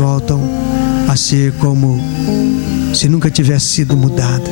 voltam a ser como se nunca tivesse sido mudada.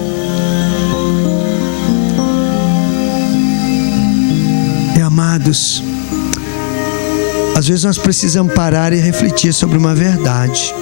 E amados, às vezes nós precisamos parar e refletir sobre uma verdade.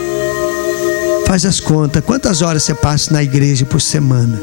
Faz as contas, quantas horas você passa na igreja por semana?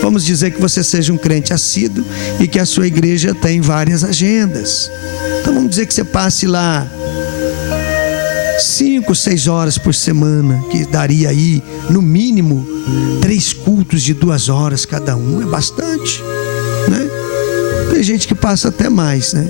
Vamos dizer que você seja um crente assíduo e que a sua igreja tem várias agendas. Então vamos dizer que você passe lá 5, 6 horas por semana, que daria aí no mínimo 3 cultos de 2 horas cada um. É bastante, né? Tem gente que passa até mais, né?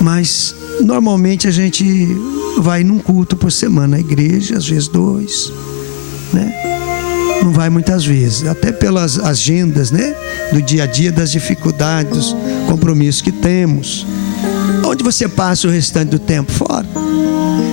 Mas normalmente a gente vai num culto por semana na igreja, às vezes 2, né? Não vai muitas vezes, até pelas agendas, né, do dia a dia, das dificuldades, dos compromissos que temos. Onde você passa o restante do tempo? Fora.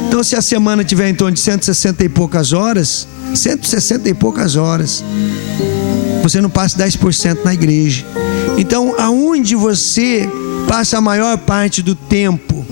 Então, se a semana tiver em torno de 160 e poucas horas, 160 e poucas horas, você não passa 10% na igreja. Então, aonde você passa a maior parte do tempo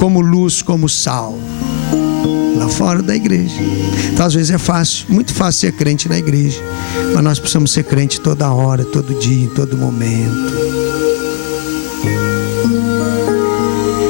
como luz, como sal? Lá fora da igreja. Então às vezes é fácil, muito fácil ser crente na igreja, mas nós precisamos ser crente toda hora, todo dia, em todo momento,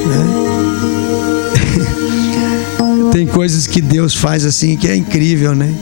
né? Tem coisas que Deus faz assim que é incrível, né?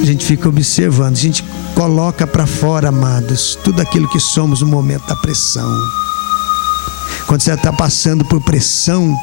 A gente fica observando, a gente coloca para fora, amados, tudo aquilo que somos no momento da pressão. Quando você está passando por pressão,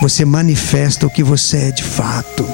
você manifesta o que você é de fato,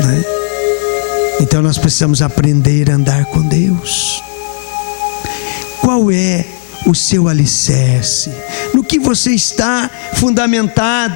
né? Então nós precisamos aprender a andar com Deus. Qual é o seu alicerce? No que você está fundamentado?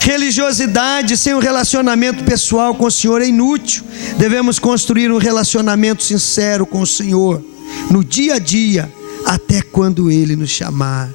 Religiosidade sem um relacionamento pessoal com o Senhor é inútil. Devemos construir um relacionamento sincero com o Senhor no dia a dia, até quando Ele nos chamar.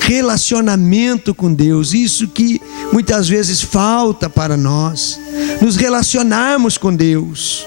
Relacionamento com Deus, isso que muitas vezes falta para nós, nos relacionarmos com Deus,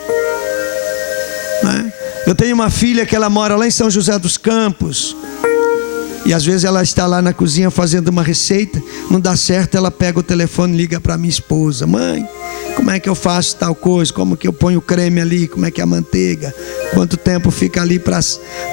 né? Eu tenho uma filha que ela mora lá em São José dos Campos, e às vezes ela está lá na cozinha fazendo uma receita, não dá certo, ela pega o telefone e liga para minha esposa: mãe, como é que eu faço tal coisa? Como que eu ponho o creme ali? Como é que é a manteiga? Quanto tempo fica ali para,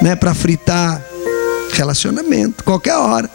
né, para fritar? Relacionamento, qualquer hora,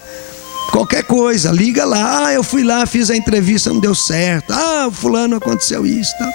qualquer coisa, liga lá: ah, eu fui lá, fiz a entrevista, não deu certo. Ah, fulano, aconteceu isso, tá?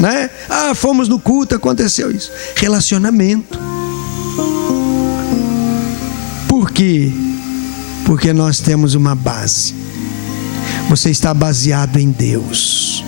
Né? Ah, fomos no culto, aconteceu isso. Relacionamento. Por quê? Porque nós temos uma base. Você está baseado em Deus.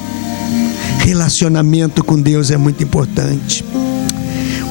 Relacionamento com Deus é muito importante.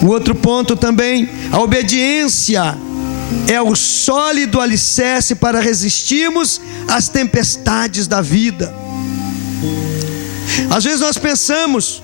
Um outro ponto também, a obediência é o sólido alicerce para resistirmos às tempestades da vida. Às vezes nós pensamos: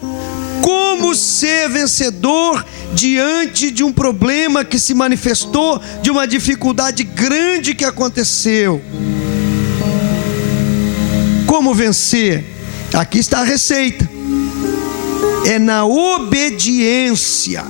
como ser vencedor diante de um problema que se manifestou, de uma dificuldade grande que aconteceu? Como vencer? Aqui está a receita: é na obediência.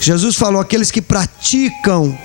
Jesus falou: aqueles que praticam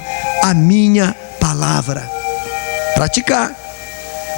a minha palavra. Praticar.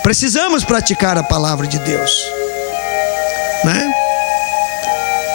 Precisamos praticar a palavra de Deus, né?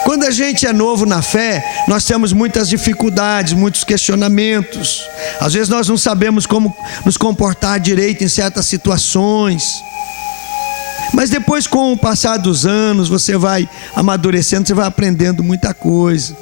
Quando a gente é novo na fé, nós temos muitas dificuldades, muitos questionamentos. Às vezes nós não sabemos como nos comportar direito em certas situações. Mas depois, com o passar dos anos, você vai amadurecendo, você vai aprendendo muita coisa,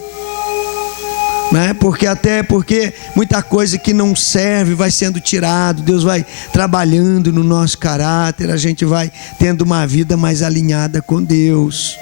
né? Porque muita coisa que não serve vai sendo tirado. Deus vai trabalhando no nosso caráter, a gente vai tendo uma vida mais alinhada com Deus.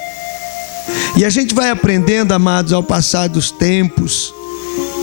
E a gente vai aprendendo, amados, ao passar dos tempos,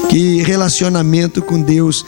que relacionamento com Deus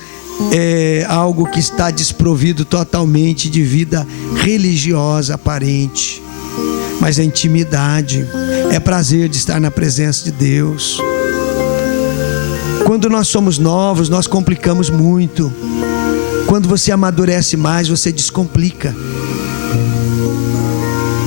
é algo que está desprovido totalmente de vida religiosa aparente, mas é intimidade, é prazer de estar na presença de Deus. Quando nós somos novos, nós complicamos muito. Quando você amadurece mais, você descomplica,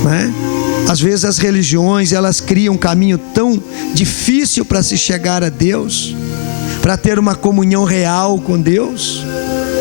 né? Às vezes as religiões, elas criam um caminho tão difícil para se chegar a Deus, para ter uma comunhão real com Deus.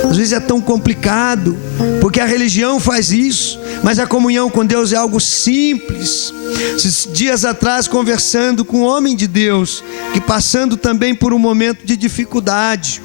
Às vezes é tão complicado, porque a religião faz isso, mas a comunhão com Deus é algo simples. Esses dias atrás, conversando com um homem de Deus, que passando também por um momento de dificuldade,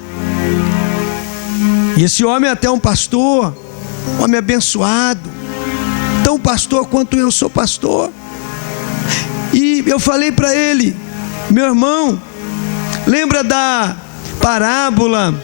e esse homem é até um pastor, um homem abençoado, tão pastor quanto eu sou pastor. E eu falei para ele: meu irmão, lembra da parábola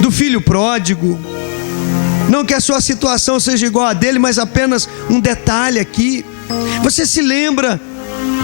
do filho pródigo? Não que a sua situação seja igual a dele, mas apenas um detalhe aqui. Você se lembra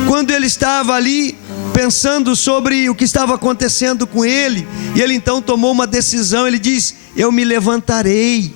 quando ele estava ali pensando sobre o que estava acontecendo com ele, e ele então tomou uma decisão. Ele diz: eu me levantarei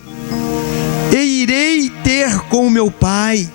e irei ter com o meu pai.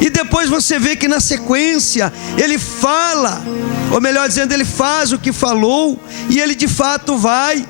E depois você vê que na sequência ele fala, ou melhor dizendo, ele faz o que falou, e ele de fato vai.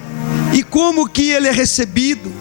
E como que ele é recebido?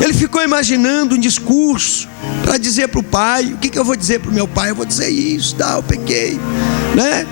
Ele ficou imaginando um discurso para dizer para o pai: o que eu vou dizer para o meu pai? Eu vou dizer isso, tá, eu pequei, né?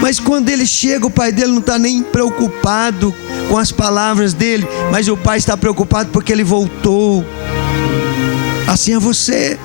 Mas quando ele chega, o pai dele não está nem preocupado com as palavras dele, mas o pai está preocupado porque ele voltou. Assim é você.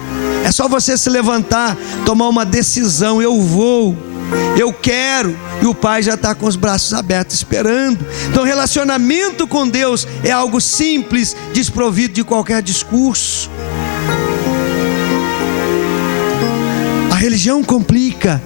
É só você se levantar, tomar uma decisão: eu vou, eu quero, e o pai já está com os braços abertos esperando. Então, relacionamento com Deus é algo simples, desprovido de qualquer discurso. A religião complica,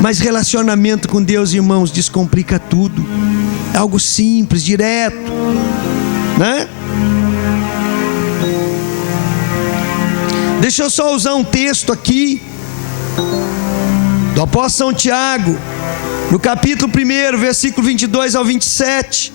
mas relacionamento com Deus, irmãos, descomplica tudo. É algo simples, direto, né? Deixa eu só usar um texto aqui do apóstolo São Tiago, no capítulo 1, versículo 22 ao 27,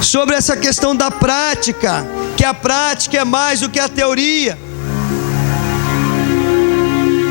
sobre essa questão da prática, que a prática é mais do que a teoria.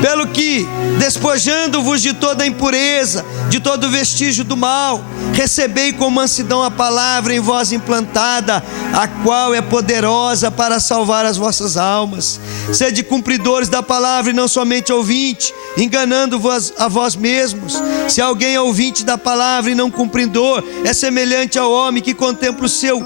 Pelo que, despojando-vos de toda impureza, de todo vestígio do mal, recebei com mansidão a palavra em vós implantada, a qual é poderosa para salvar as vossas almas. Sede cumpridores da palavra e não somente ouvinte, enganando-vos a vós mesmos. Se alguém é ouvinte da palavra e não cumpridor, é semelhante ao homem que contempla o seu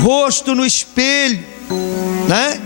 rosto no espelho, né?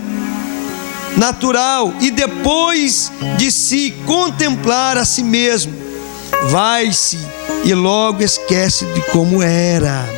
Natural, e depois de se contemplar a si mesmo, vai-se e logo esquece de como era.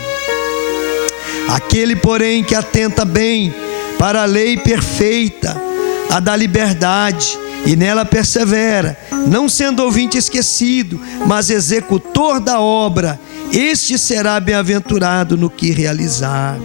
Aquele, porém, que atenta bem para a lei perfeita, a da liberdade, e nela persevera, não sendo ouvinte esquecido, mas executor da obra, este será bem-aventurado no que realizar.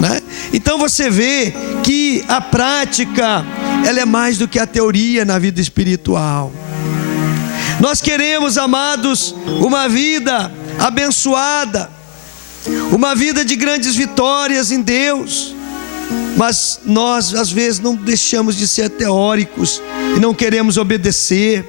Né? Então você vê que a prática, ela é mais do que a teoria na vida espiritual. Nós queremos, amados, uma vida abençoada, uma vida de grandes vitórias em Deus, mas nós às vezes não deixamos de ser teóricos e não queremos obedecer.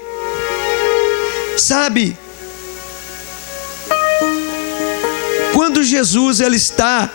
Sabe, quando Jesus ele está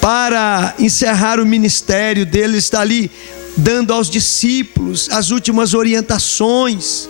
para encerrar o ministério dele, ele está ali dando aos discípulos as últimas orientações.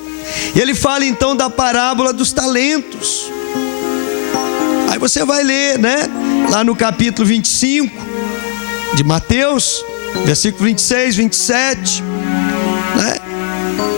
Ele fala então da parábola dos talentos. Aí você vai ler, né? Lá no capítulo 25 de Mateus, versículo 26, 27, né?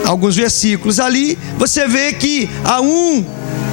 Alguns versículos ali, você vê que a um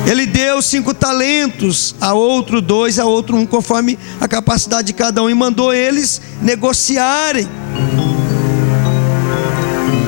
ele deu 5 talentos, a outro 2, a outro 1, conforme a capacidade de cada um, e mandou eles negociarem.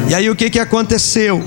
E aí o que aconteceu?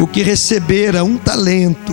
O que recebera 1 talento,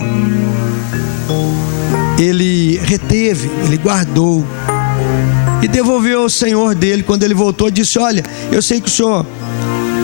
ele reteve, ele guardou e devolveu ao senhor dele. Quando ele voltou, disse: olha, eu sei que o senhor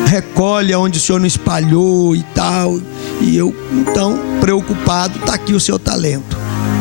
recolhe onde o senhor não espalhou e tal, e eu, então, preocupado, está aqui o seu talento,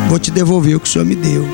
vou te devolver o que o senhor me deu.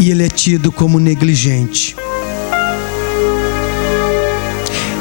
E ele é tido como negligente,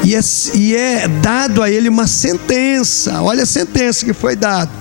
e é dado a ele uma sentença. Olha a sentença que foi dada.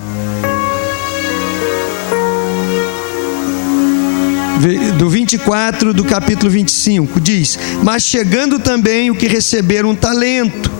Do 24 do capítulo 25 diz: mas chegando também o que receberam 1 talento,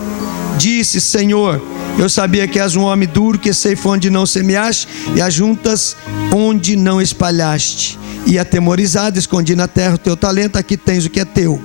disse: Senhor, Eu sabia que és um homem duro, que ceifa onde não semeaste e ajuntas onde não espalhaste. E atemorizado, escondi na terra o teu talento, aqui tens o que é teu.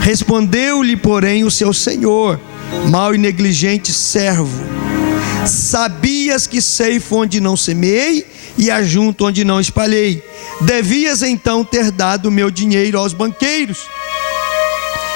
Respondeu-lhe, porém, o seu senhor: mau e negligente servo, sabias que ceifo onde não semeei e ajunto onde não espalhei. Devias então ter dado o meu dinheiro aos banqueiros,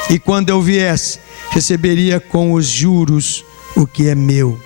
e quando eu viesse, receberia com os juros o que é meu.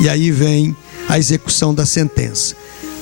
E aí vem a execução da sentença.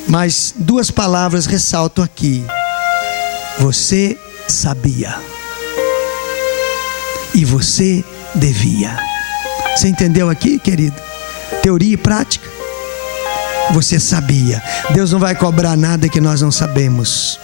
Mas duas palavras ressalto aqui: você sabia e você devia. Você entendeu aqui, querido? Teoria e prática. Você sabia. Deus não vai cobrar nada que nós não sabemos.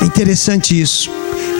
É interessante isso.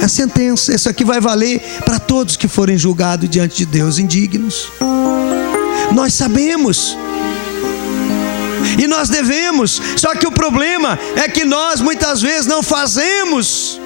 A sentença, isso aqui vai valer para todos que forem julgados diante de Deus indignos. Nós sabemos e nós devemos. Só que o problema é que nós muitas vezes não fazemos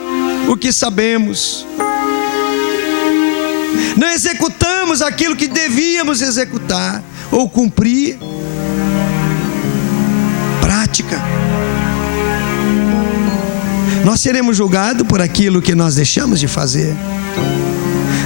o que sabemos. Não executamos aquilo que devíamos executar ou cumprir. Prática. Nós seremos julgados por aquilo que nós deixamos de fazer,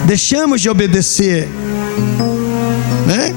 deixamos de obedecer, né?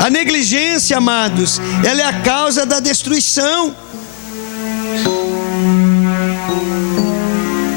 A negligência, amados, ela é a causa da destruição.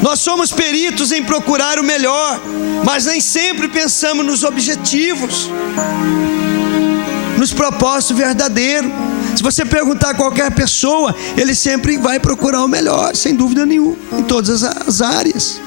Nós somos peritos em procurar o melhor, mas nem sempre pensamos nos objetivos, nos propósitos verdadeiros. Se você perguntar a qualquer pessoa, ele sempre vai procurar o melhor, sem dúvida nenhuma, em todas as áreas.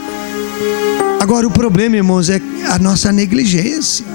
Agora o problema, irmãos, é a nossa negligência.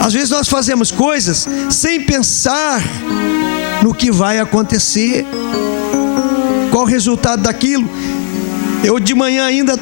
Às vezes nós fazemos coisas sem pensar no que vai acontecer, qual o resultado daquilo. Eu de manhã ainda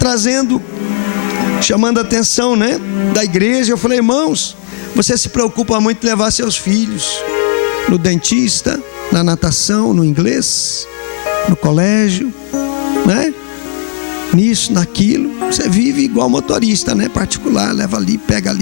chamando a atenção, né, da igreja, eu falei: irmãos, você se preocupa muito em levar seus filhos no dentista, na natação, no inglês, no colégio, né? Nisso, naquilo. Você vive igual motorista, né? Particular, leva ali, pega,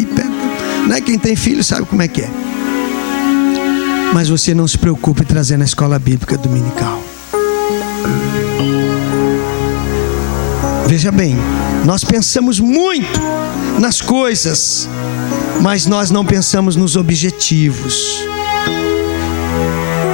né? Quem tem filho sabe como é que é. Mas você não se preocupa em trazer na escola bíblica dominical. Veja bem, nós pensamos muito nas coisas, mas nós não pensamos nos objetivos.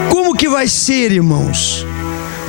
Como que vai ser, irmãos,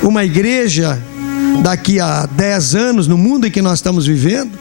uma igreja daqui a 10 anos, no mundo em que nós estamos vivendo?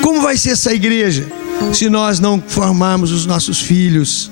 Como vai ser essa igreja se nós não formarmos os nossos filhos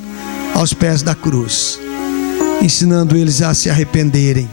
aos pés da cruz, ensinando eles a se arrependerem,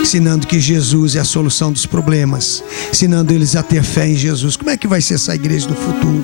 ensinando que Jesus é a solução dos problemas, ensinando eles a ter fé em Jesus? Como é que vai ser essa igreja no futuro?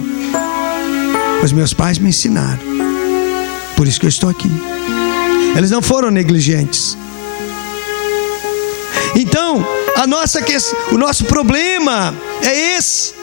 Os meus pais me ensinaram, por isso que eu estou aqui. Eles não foram negligentes. Então, o nosso problema é esse.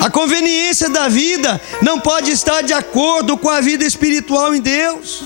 A conveniência da vida não pode estar de acordo com a vida espiritual em Deus.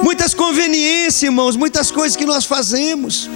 Muitas conveniências, irmãos, muitas coisas que nós fazemos,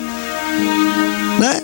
né?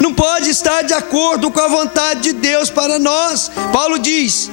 Não pode estar de acordo com a vontade de Deus para nós. Paulo diz: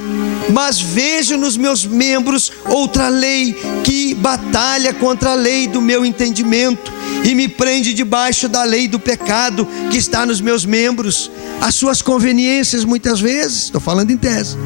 mas vejo nos meus membros outra lei que batalha contra a lei do meu entendimento e me prende debaixo da lei do pecado que está nos meus membros. As suas conveniências, muitas vezes, estou falando em tese.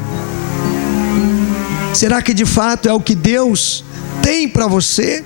Será que de fato é o que Deus tem para você?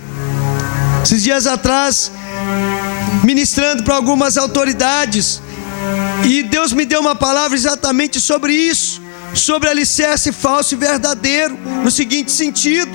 Esses dias atrás, ministrando para algumas autoridades, e Deus me deu uma palavra exatamente sobre isso, sobre alicerce falso e verdadeiro, no seguinte sentido: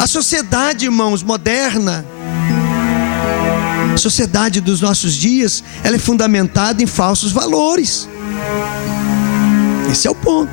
a sociedade, irmãos, moderna, a sociedade dos nossos dias, ela é fundamentada em falsos valores. Esse é o ponto.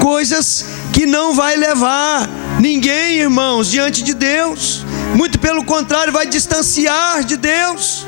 Coisas que não vai levar ninguém, irmãos, diante de Deus. Muito pelo contrário, vai distanciar de Deus.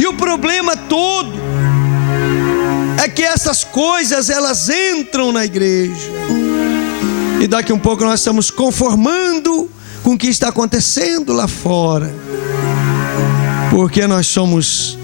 E o problema todo é que essas coisas, elas entram na igreja, e daqui um pouco nós estamos conformando com o que está acontecendo lá fora, porque nós somos,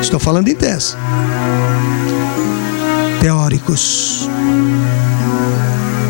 estou falando em tese, teóricos,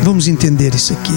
Vamos entender isso aqui.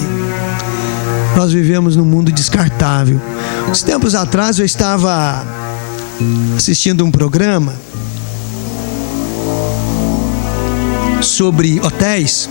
Nós vivemos num mundo descartável. Uns tempos atrás eu estava assistindo um programa sobre hotéis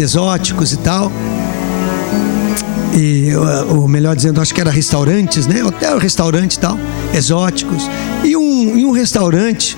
exóticos e tal. Ou melhor dizendo, acho que era restaurantes, né? Hotel, restaurante e tal, exóticos. E um restaurante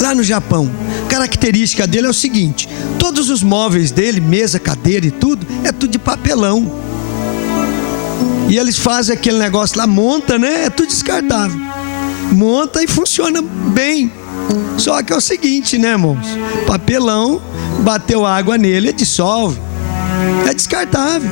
lá no Japão. A característica dele é o seguinte: todos os móveis dele, mesa, cadeira e tudo, é tudo de papelão. E eles fazem aquele negócio lá, monta, né? É tudo descartável. Monta e funciona bem. Só que é o seguinte, né, irmãos? Papelão, bateu água nele, dissolve. É descartável,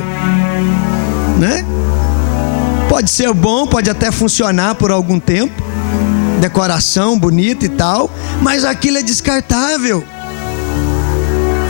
né? Pode ser bom, pode até funcionar por algum tempo, decoração bonita e tal, mas aquilo é descartável,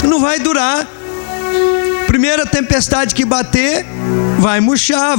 não vai durar. Primeira tempestade que bater, vai murchar,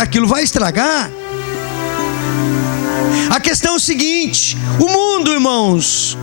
aquilo vai estragar. A questão é o seguinte: o mundo, irmãos,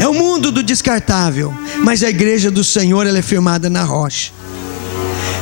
é o mundo do descartável, mas a igreja do Senhor, ela é firmada na rocha.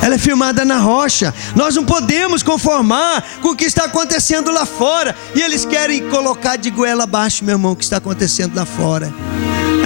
Ela é firmada na rocha. Nós não podemos conformar com o que está acontecendo lá fora. E eles querem colocar de goela abaixo, meu irmão, o que está acontecendo lá fora.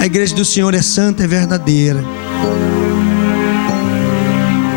A igreja do Senhor é santa, é verdadeira.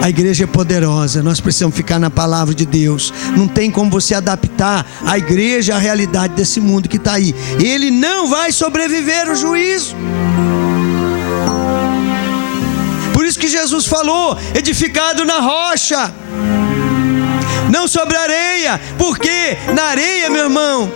A igreja é poderosa. Nós precisamos ficar na palavra de Deus. Não tem como você adaptar a igreja à realidade desse mundo que está aí. Ele não vai sobreviver ao juízo. Por isso que Jesus falou: edificado na rocha, não sobre areia. Porque na areia, meu irmão,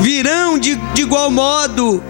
virão de igual modo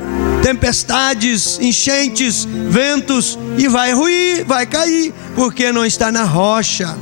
tempestades, enchentes, ventos, e vai ruir, vai cair, porque não está na rocha.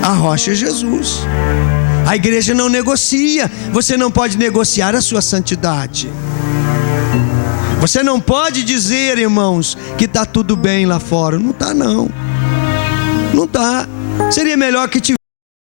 A rocha é Jesus. A igreja não negocia. Você não pode negociar a sua santidade. Você não pode dizer, irmãos, que está tudo bem lá fora. Não está, não. Não está. Seria melhor que tivesse